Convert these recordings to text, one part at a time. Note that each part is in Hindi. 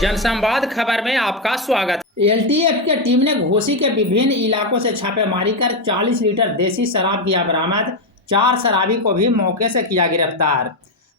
जनसंवाद खबर में आपका स्वागत। एलटीएफ की टीम ने घोसी के विभिन्न इलाकों से छापेमारी कर 40 लीटर देसी शराब किया बरामद। 4 शराबी को भी मौके से किया गिरफ्तार।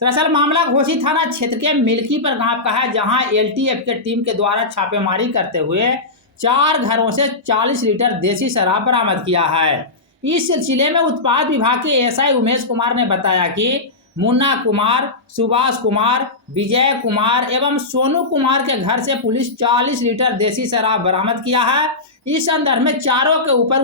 दरअसल मामला घोसी थाना क्षेत्र के मिल्कीपुर गांव का है, जहां एलटीएफ की टीम के द्वारा छापेमारी करते हुए 4 घरों से 40 लीटर देसी शराब बरामद किया है। इस सिलसिले में उत्पाद विभाग के एसआई उमेश कुमार ने बताया कि मुन्ना कुमार, सुभाष कुमार, विजय कुमार एवं सोनू कुमार के घर से पुलिस 40 लीटर देसी शराब बरामद किया है। इस संदर्भ में चारों के ऊपर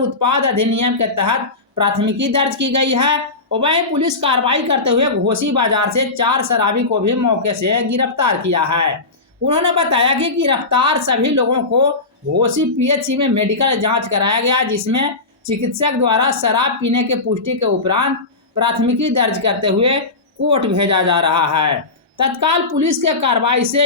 उत्पाद अधिनियम के तहत प्राथमिकी दर्ज की गई है। वहीं पुलिस कार्रवाई करते हुए घोसी बाजार से 4 शराबी को भी मौके से गिरफ्तार किया है। उन्होंने बताया कि गिरफ्तार सभी लोगों को घोसी पीएचसी में मेडिकल जाँच कराया गया, जिसमें चिकित्सक द्वारा शराब पीने के पुष्टि के उपरांत प्राथमिकी दर्ज करते हुए कोर्ट भेजा जा रहा है। तत्काल पुलिस के कार्रवाई से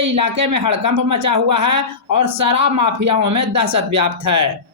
इलाके में हड़कंप मचा हुआ है और शराब माफियाओं में दहशत व्याप्त है।